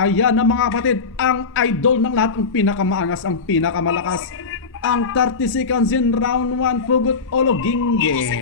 Ayan na mga kapatid, ang idol ng lahat, ang pinakamaangas, ang pinakamalakas, ang 30 seconds in round 1, Pugot Olo Gingging.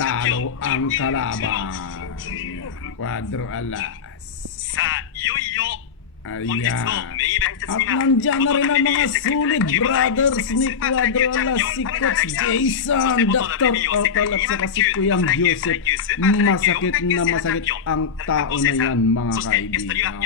Talo ang kalaban. Quadro alas. Ayan. At nandyan na rin ang mga sulit brothers ni Quadro alas, si Coach Jason, Dr. Otal at saka si Kuyang Joseph. Masakit na masakit ang tao na yan mga kaibigan.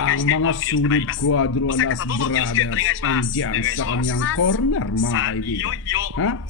Ang mga sulit Quadro alas brothers andyan sa kanyang corner mga kaibigan. Ha?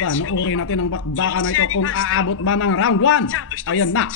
Panoorin natin ang bakbakan na ito kung aabot ba ng round 1. Ayan na.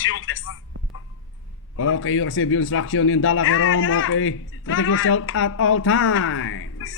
Okay, you receive your instruction in Dala Kerom. Okay, protect yourself at all times.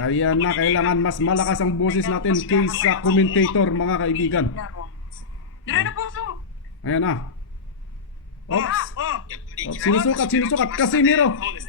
Ayan na, kailangan mas malakas ang boses natin kaysa commentator mga kaibigan. Ayan na. Oops. Sinusukat.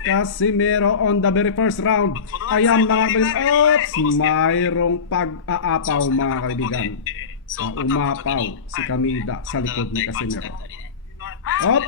Casimiro on the very first round. Ayan mga kaibigan. Oops, mayroong pag-aapaw mga kaibigan. Umapaw si Kamida sa likod ni Casimiro.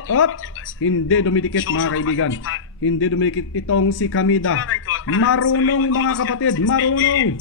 Op! Hindi dumidikit mga kaibigan. Hindi dumidikit itong si Kamida. Marunong mga kapatid, marunong.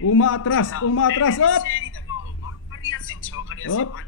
Umaatras. Op!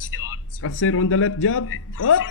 Kasi on the left jab. Op!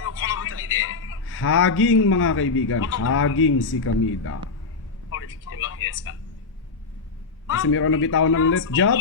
Haging mga kaibigan. Haging si Kamida. Casimiro nabitaw ng left jab.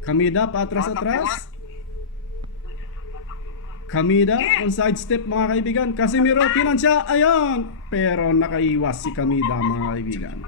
Kamida paatras-atras. Kamida on side step mga kaibigan. Casimiro tinansya. Ayan. Pero nakaiwas si Kamida mga kaibigan.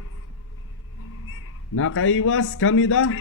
Nakaiwas Kamida.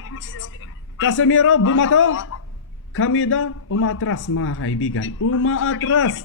Casimiro bumato. Kamida umatras mga kaibigan. Umaatras.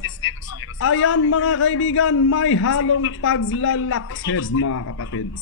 Ayan mga kaibigan. May halong paglalakhead mga kapatid.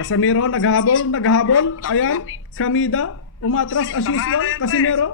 Casimiro naghahabol. Ayan, Kamida umatras as usual. Casimiro.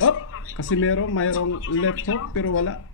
Op, Casimiro mayroong left hook pero wala.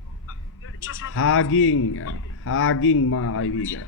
Haging mga kaibigan.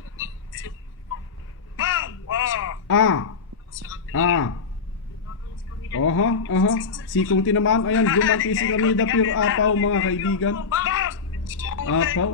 Sikong tinamaan. Ayan, gumanti si Kamida pero apaw mga kaibigan. Apaw.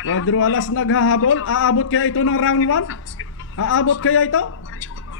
Quadro alas naghahabol. Aabot kaya ito ng round 1? Aabot kaya ito?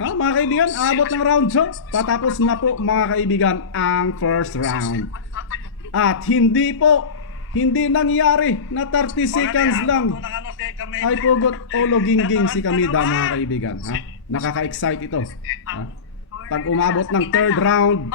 Ha mga kaibigan? Aabot ng round 2? Patapos na po mga kaibigan ang first round. At hindi nangyari na 30 seconds lang ay Pugot Olo Gingging si Kamida mga kaibigan. Ha? Nakaka-excite ito. Ha? Pag umabot ng third round,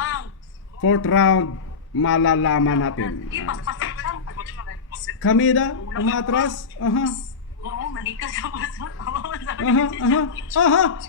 fourth round, malalaman natin. Kamida umatras.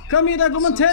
Kamida gumante.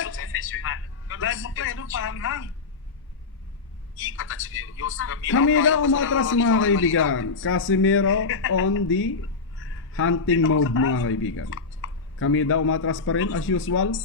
Kamida umatras mga kaibigan. Casimiro on the hunting mode mga kaibigan. Kamida umatras pa rin as usual.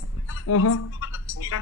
Bukan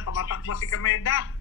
tumatakbo si Kamida.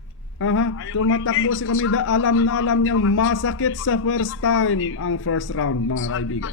Tumatakbo si Kamida. Alam na alam niyang masakit sa first time ang first round mga kaibigan.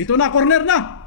Ito na, corner na.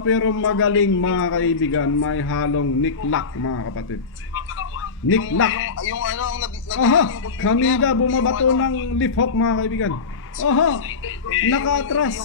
Pero magaling mga kaibigan. May halong nick-lock mga kapatid. Nick-lock. Kamida bumabato ng left hook mga kaibigan. Naka-atras.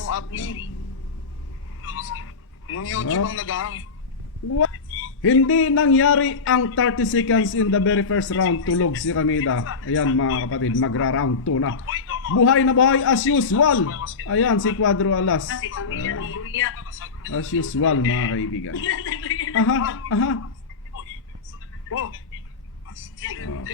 Yung YouTube ang nagahang. Hindi nangyari ang 30 seconds in the very first round. Tulog si Kamida. Ayan mga kapatid, magra-round 2 na. Buhay na buhay as usual. Ayan si Quadro alas. As usual mga kaibigan.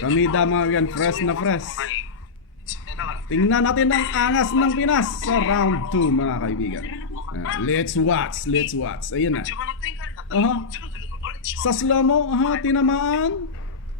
Kamida mga kaibigan, fresh na fresh. Tingnan natin ang angas ng Pinas sa round 2 mga kaibigan. Let's watch. Ayan na. Sa slow-mo, tinamaan.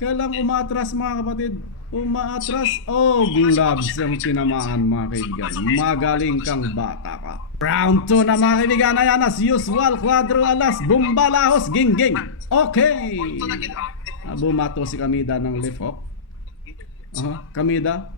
Kailang umatras mga kapatid. Umaatras. Gloves ang tinamaan mga kaibigan. Magaling kang bata ka. Round 2 na mga kaibigan. Ayan as usual. Quadro alas. Bumbalahos. Gingging. Okay. Bumato si Kamida ng left hook. Kamida.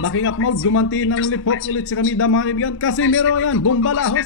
Backing up mode. Gumanti ng left hook ulit si Kamida mga kaibigan. Casimiro yan. Bumbalahos.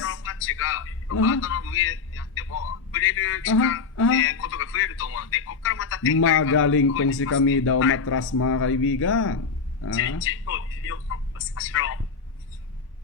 ガードの上やっても、触れる時間、ことが増えると思うので、ここからまた展開が Magaling tong si Kamida umatras mga kaibigan. じっと足の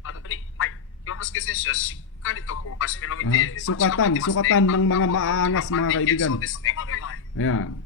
あとに、はい、洋之介選手はしっかりとこう足の見て、Sukatan ng mga maaangas mga kaibigan. そうですね、これは。 Ayan.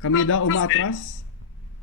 Kamida umatras.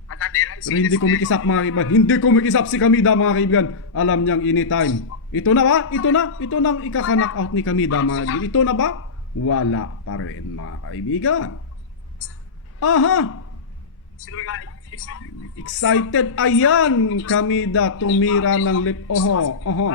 また狙いす Pero ぎで hindi すね。 kumikisap mga kaibigan. Hindi kumikisap si Kamida mga kaibigan. Alam niyang anytime. Ito na ba? Ito na? Ito nang ikaka-knock out ni Kamida mga kaibigan. Ito na ba? Wala pa rin mga kaibigan. Aha! それが Excited. Ayan! Kamida tumira ng lip. Oho. Oho.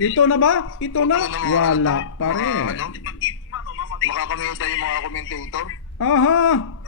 Ito na ba? Ito na? Wala pa rin. 今のままで Makakamita yung mga commentator. Aha!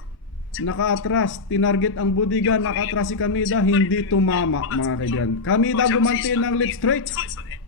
Naka-atras, tinarget ang budiga, naka-atras si Kamida, hindi tumama mga kaibigan. Kamida gumanti ng lip straight. そうですよね。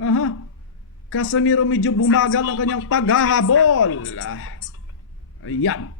Aha. Casemiro medyo bumagal ang kanyang paghahabol. Ayan.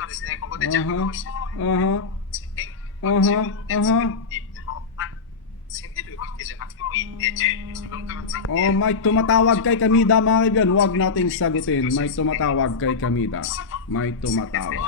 そうですね、ここでジャンプ Aha. をして、 Aha. Aha. Aha. 攻めるわけじゃなくてもいいんで、自分からついて Oh, may tumatawag kay Kamida mga kaibigan. Huwag nating sagutin. May tumatawag kay Kamida. May tumatawag.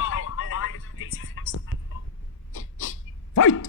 Fight! 出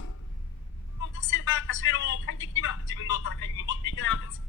せば、カシメロも快適には自分の戦いに持っていけないわけです。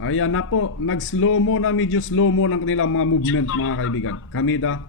Ayan na po, nag-slow-mo na, medyo slow-mo ng kanilang mga movement mga kaibigan. Kamida.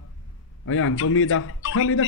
Ayan, Kamida. Kamida.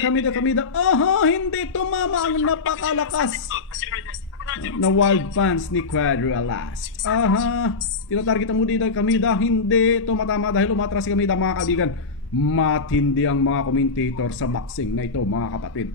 Aha, hindi tumama ang napakalakas カシメロに対して170 na wild fans ni Quadro Alas. Aha, tinatarget ang muli ng Kamida. Hindi tumatama dahil umatras si Kamida mga kaibigan. Matindi ang mga commentator sa boxing na ito mga kapatid.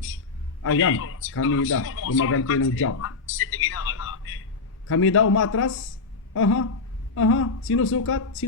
Ayan, Kamida, gumaganti ng jab. してて見ながら、 Kamida umatras. Aha. Sinusukat.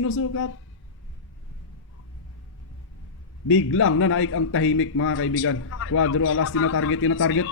Biglang nanaig ang tahimik mga kaibigan. Quadro Alas tinatarget.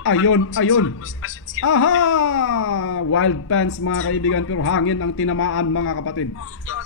Ayun. 足つけ Aha! Wild fans mga kaibigan, pero hangin ang tinamaan mga kapatid. か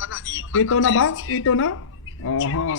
なり Ito na ba? Ito na? Aha.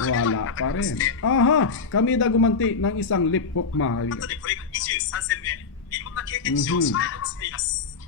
Wala pa rin. Aha. Kamida gumanti ng isang lip hook mga 後 kaibigan. でこれが23戦目、いろんな経験値をしっかりと積んでいます。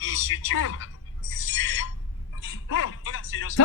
いい集中力だと思います。これが終了しま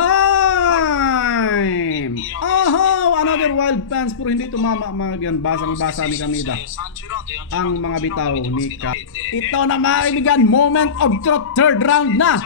した。 Time! Aha! Another wild fans, pero hindi tumama mga kaibigan. Basang-basa ni Kamida 30ラウンド40ang mga bitaw ni Ka. Ito na mga kaibigan, moment of truth, third round na.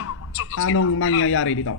Anong mangyayari dito?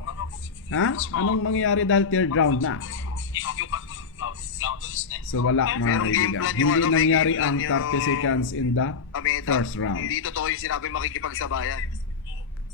Ha? Anong mangyayari dahil third round na? 今良かったラウンドですね。 So wala mga kaibigan. Hindi nangyari ang 30 seconds in the Kamita. first round. Hindi totoo yung sinabi makikipagsabayan.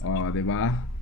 Oh, di ba?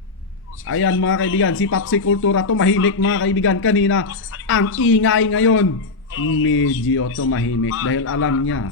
Ayan mga kaibigan, si Papsi Kultura tumahimik mga kaibigan kanina. Ang ingay ngayon, medyo tumahimik dahil alam niya.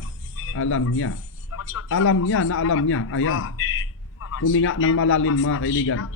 Ayan. Huminga ng malalim mga kaibigan.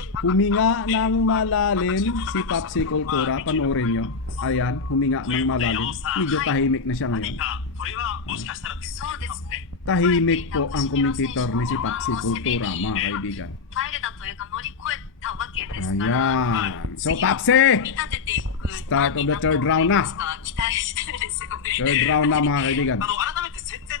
Huminga ng malalim si Papsi Kultura. Panoorin nyo. Ayan, huminga ng malalim. Medyo tahimik na siya ngayon. これはもしかしたらそうですね。 Tahimik po ang commentator ni si Papsi Kultura mga kaibigan. 耐えれたというか乗り越えたわけですから Ayan. So Papsi, 見立てていく Start of the third round na. 期待したいですよね third round na mga kaibigan. 改めて戦前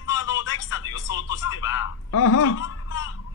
の大樹さんの予想としては、 Aha.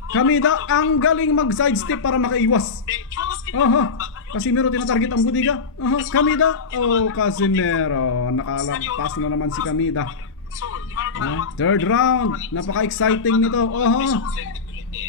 Kamida ang galing mag-sidestep para makaiwas. で京之介 Aha. Casemiro tinatarget ang budiga. Aha. Kamida. Oh, Casemiro. Nakalampas na naman si Kamida. そう今のところ Third round. Napaka-exciting nito. Aha. ここ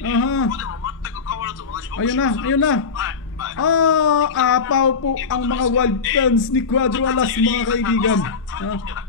Aha. でも全く変わらず同じ Ayun na. はいはい。 Apaw po ang mga wild fans ni Quadro Alas mga kaibigan.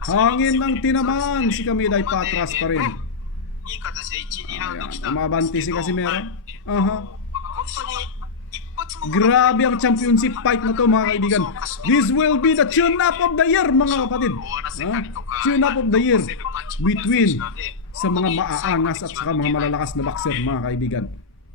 Hangin ng tinamaan. Si Kamida ay patras pa rin. いい形で1、2ラウンド Ayan. 来た。 Umabanti si Casemiro. Aha. 本当に一発も Grabe ang championship fight na to mga kaibigan. This will be the tune-up of the year mga kapatid. Tune-up of the year between sa mga maaangas at saka mga malalakas na boxer mga kaibigan.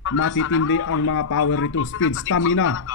Matitindi ang mga power rito, speed, stamina.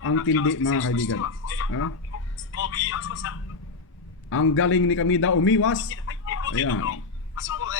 Ang tindi mga kaibigan. Ha? Ang galing ni Kamida umiwas. Ayan.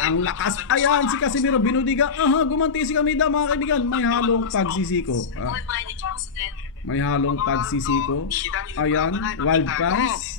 Ang lakas. Ayan si Casemiro binudiga. Aha, gumanti si Kamida mga kaibigan. May halong pagsisiko. すごい前に来ますね May halong pagsisiko. Ayan, wild pass.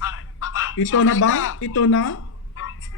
Ito na ba? Ito na?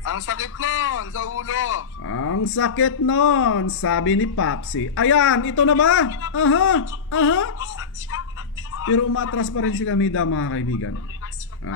Ang sakit nun sa ulo. Ang sakit nun, sabi ni Papsi. Ayan, ito na ba? Aha, aha. Pero umatras pa rin si Kamida, mga kaibigan.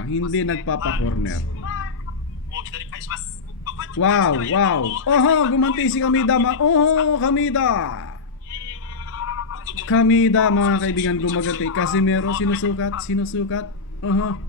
Hindi nagpapa-corner. もう左返します。 Wow, wow. Oho, gumanti si Kamida. Oho, Kamida. Kamida, mga kaibigan, gumaganti. Casimero, sinusukat. Oho.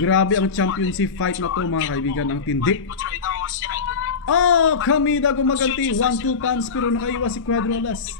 Grabe ang championship fight na to, mga kaibigan. Ang tindi. もちろん油断はしてないと。 Oh, Kamida gumaganti. 1-2 punch pero nakaiwas si Cuadrolas.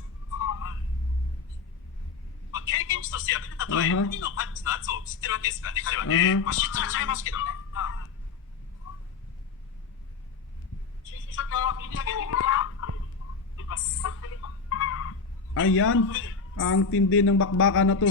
まあ経験値として敗れたとはいえ、2のパンチの圧を知ってるわけですからね、彼はね。まあ質は違いますけどね。Ayan, ang tindi ng bakbaka na to.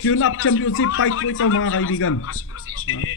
Tune Up Championship fight po ito, mga kaibigan.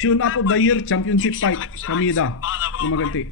Tune Up of the Year Championship fight. Kamida, gumaganti.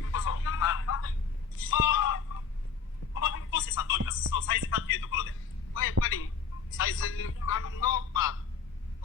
昴生さんどう見ます？そうサイズ感というところで。まあやっぱりサイズ感のまあ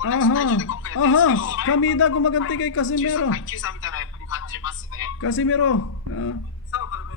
同じ Aha, 体重で今回やってるん aha. ですけど、 Kamida gumaganti kay 93 Casimero. 階級差みたいなやっぱり感じますね。 Casimero.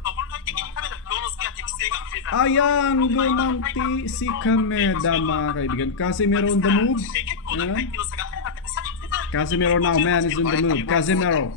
本来的に彼の京之介は適性が増えた。 Ayan, gumanti si Kameda, mga kaibigan. Casimero on the move. 結構な階級の差がある中でさらに出たら Casimero now, man, is on the move. Casimero.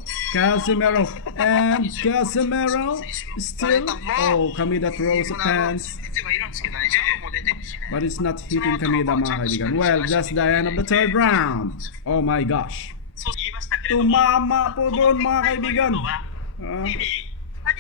And Casimero still. Oh, Kamida throws a punch. 出てはいるんですけどね、ジャブも出てるしね。 But it's not hitting Kamida, mga kaibigan. Well, that's the end of the third round. Oh my gosh. そう言いましたけれども、 Tumama po doon, mga kaibigan.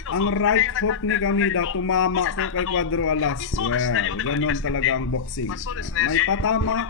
Ang right hook ni Kamida, tumama po kay Cuadro Alas. Well, ganon talaga ang boxing. まあそうですね。 May patama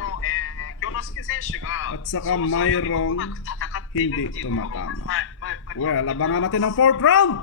京之介選手が at saka mayroong うまく戦っているっていうのも、 hindi tumatama. はいまあやっぱり Well, abangan natin ang fourth round.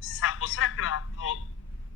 さあおそらくは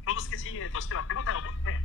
京之介陣営としては手応えを持って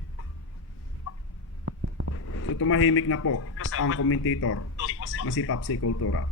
So, tumahimik na po ang commentator どうしますよ。 na si Papsi Cultura.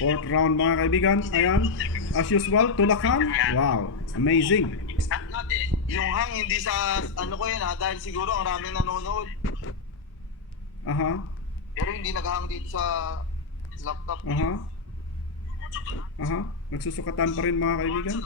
Fourth round, mga kaibigan. Ayan. As usual, tulakan. Wow. Amazing. なんでyung hang hindi sa ano ko yan ha, dahil siguro ang raming nanonood. Aha. Pero hindi naghahang dito sa laptop. Aha. Aha. Nagsusukatan pa rin, mga kaibigan.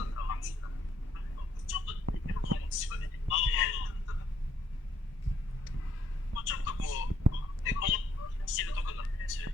ちょっとこう、ね、こもしてるところがね、それで、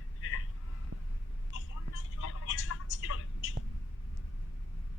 本来的には58キロで、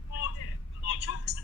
こうね、強化した。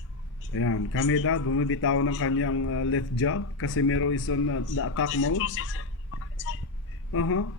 Ayan. Kameda, bumibitaw ng kanyang left jab. Casimero is on the attack mode. 挑戦してる。 Aha.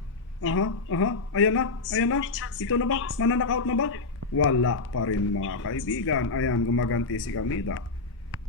Aha. Aha. Ayan na. Ayan na. Ito na ba? Mananakaut na ba? Wala pa rin, mga kaibigan. Ayan, gumaganti si Kameda.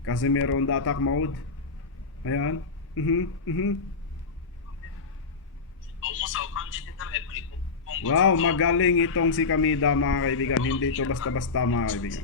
Casimero on the attack mode. Ayan. 重さを感じてたらやっぱり今後 Wow, magaling itong si Kameda, mga kaibigan. Hindi ito basta-basta, mga kaibigan.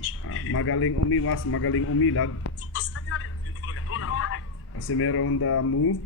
Magaling umiwas, magaling umilag. ちょっとスタミナ面というところがどうなのか。 Casimero on the move.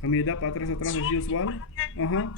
Kameda, patras-atras as usual. Aha.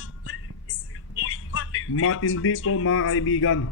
Matindi po, mga kaibigan.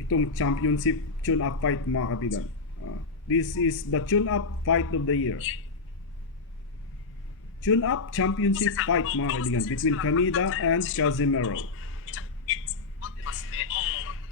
Itong championship tune-up fight, mga kaibigan. This is the tune-up fight of the year. Tune-up championship fight, mga kaibigan, between Kameda and Casimero. 待ってますね。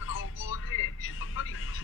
高校で、距離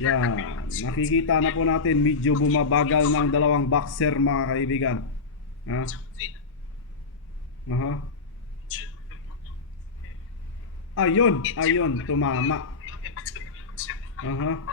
Yan, nakikita na po natin medyo bumabagal ng dalawang boxer, mga kaibigan. Ha? Aha. Ayun, tumama. Aha.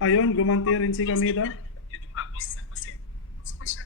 Ayun, gumanti rin si Kameda.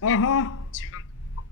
Aha.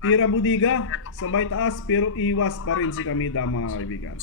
Tira budiga, sabay taas pero iwas pa rin si Kameda, mga kaibigan.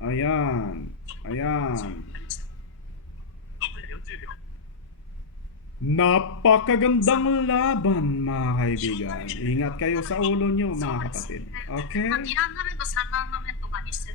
Ayan. Napakagandang laban, mga kaibigan. Ingat kayo sa ulo nyo, mga kapatid. Okay? まあ、2ラウンド目と3ラウンド目とかにする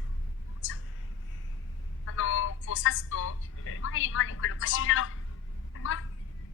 こう刺すと前に来るかしめらっ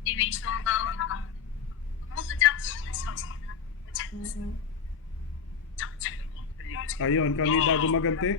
ていう印象が多いのがもっとジャンプしましたね。 Ayun, Kameda gumaganti.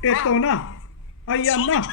Ito na. Ayan na.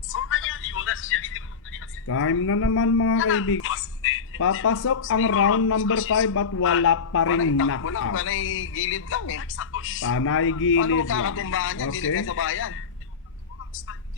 そんなにあるような試合でもありません。 Time na naman mga kaibigan. ますので、 Papasok ang round number 5 at wala pa rin Takbo lang, knockout. panay gilid lang eh. さんと一緒 Panay Ano gilid lang. kakatumbahan yan, Okay. gilid ka sa bayan.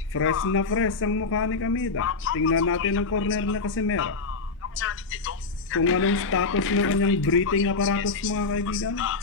Fresh na fresh ang mukha ni Kamida. Tingnan natin ang corner na Casimero. こちらにてどん Kung anong status ng kanyang breathing apparatus mga kaibigan. は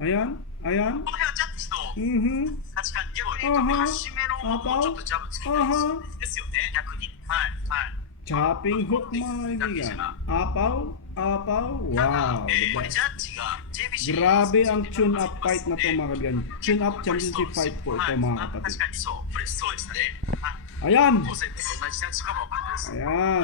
い。 Ayan, ayan. この辺はジャッジの Mhm. 価値観にも、あはカシメロももうちょっとジャブつけてあはですよね、逆に。はい、はい。 Chopping hook mga kaibigan. Apaw, apaw. Wow, the これ best. ジャッジが JBC Grabe ang tune-up fight na to mga kaibigan. Tune-up championship fight po ito mga 確 kapatid. かにそう、プレスそうですね。はい。 Ayan, 高専で同じジャッジかもわかんないです。 ayan.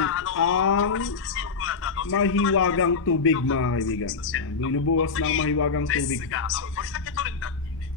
あ Ang の、mahiwagang tubig mga kaibigan. Binubuhos ng mahiwagang レ tubig. スがそうこれだけ取るんだっていうね、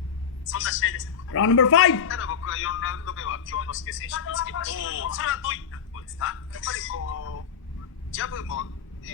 そんな試合です。 Round number 5! ただ僕は4ラウンド目は京之介選手につけました。おお、それはどういったところですか？やっぱりこう、ジャブも、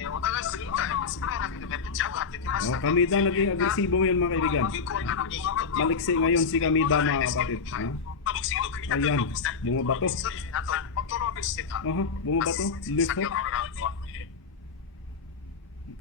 お互いスリーターやっぱ少ない中でもやっぱジャブ当ててまし Oh, た。 Kamida naging agresibo ngayon mga kaibigan. 有効なのにヒットっていう Maliksi ngayon si Kamida mga kapatid. Ha? まあ、ボクシングの組み立てを Ayan, 評価したい。 bumabato. そうですね、あとコントロールしてた。 Aha, bumabato. Lift 先ほど hook. のラウンドは。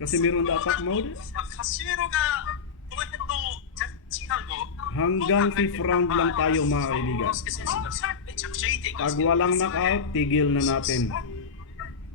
Kasi meron na attack mode. まあ、カシメロがこの辺のジャッジ感を Hanggang 5th round lang tayo mga kaibigan. 京之介選手がめちゃくちゃいい展開 Pag walang knockout, tigil na natin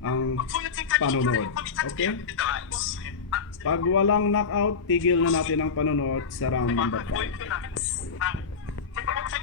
ang そういう展開に panonood. 組み立ててやってたらいいですね。あ Pag walang knockout, tigil na natin ang panonood sa round number 5. こういう風なんです。はい。でこの先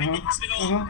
Aha, aha.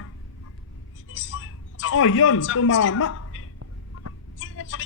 Oh, yun! Tumama!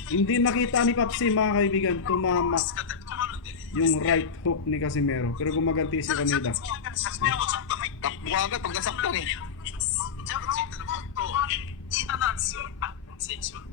Hindi nakita ni Papsi mga kaibigan, tumama yung right hook ni Casimero. Pero gumaganti si Kamida. Takbo agad pag nasaktan eh. ジャブついたらもっと嫌なんですよ、選手は。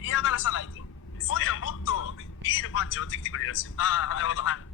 嫌がらさないと。本人はもっと見えるパンチを打ってきてくれるんですよ。ああ、なるほど、はい。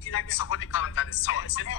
いきなりそこでカウンターです。そうですね。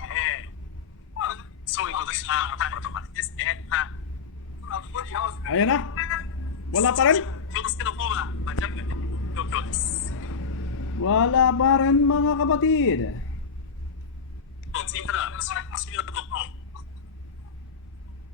そういうことです。ああ、ところとかですね。はい。 Ayan na! Wala pa rin! 京之介の方は、ジャブがね、状況です。 Wala pa rin mga kapatid! ついたら、橋本の方。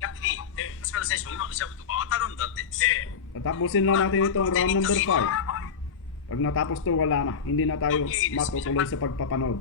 逆に、橋本選手も今のジャブとか当たるんだって言って、 Tatapusin lang natin itong round number 5. Pag natapos to, wala na. Hindi na tayo matutuloy sa pagpapanood.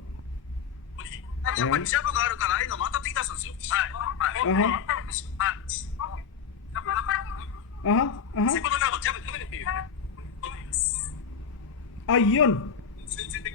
やっぱりジャブがあるから、ああいうのも当たってきたんですよ。はい。はい。はい。 Aha, aha. セコンドガードジャブっていう。 Ayun!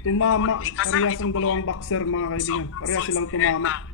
Tumama. Parehas ang dalawang boxer mga kaibigan. Parehas silang tumama.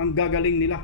Ang gagaling nila.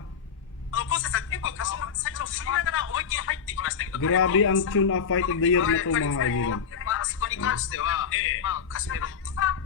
コーセさん、結構最初振りながら思いっきり入ってきましたけど、 Grabe ang tune-up fight of the year na to mga kaibigan. まあそこに関しては、まあカシメロ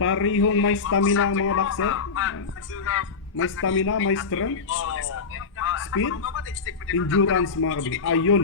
Parihong may stamina ang mga boxer. 普通が May stamina, may strength, そうですよね。 speed, このままで来てくれる endurance mga kaibigan. Ayun!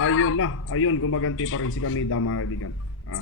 Ayun na. Ayun, gumaganti pa rin si Kamida mga kaibigan. Ah,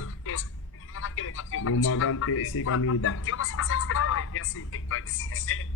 gumaganti si Kamida. 清之介選手とはやりやすい展開ですね。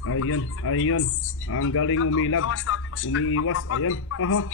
Ayun, ayun. Ang galing umilag. Umiiwas. Ayan. Aha.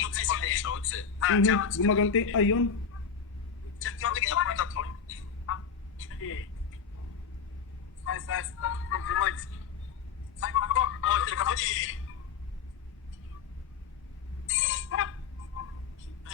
Gumaganti. Ayun. 基本的にはポイントは取る。ナイスナイス。最後のところ、おい、てるか、はい、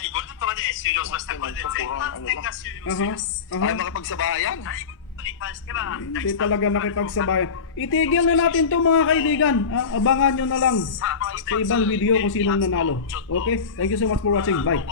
5セットまで終了しました。これで前半戦が終了し Aha. ます。 Ay Aha. makapagsabayan. 第5セットに関しては、 Hindi talaga nakipagsabayan. Itigil na natin to mga kaibigan. Ah, abangan nyo na lang sa ibang video kung sinong nanalo. Okay? Thank you so much for watching. Bye.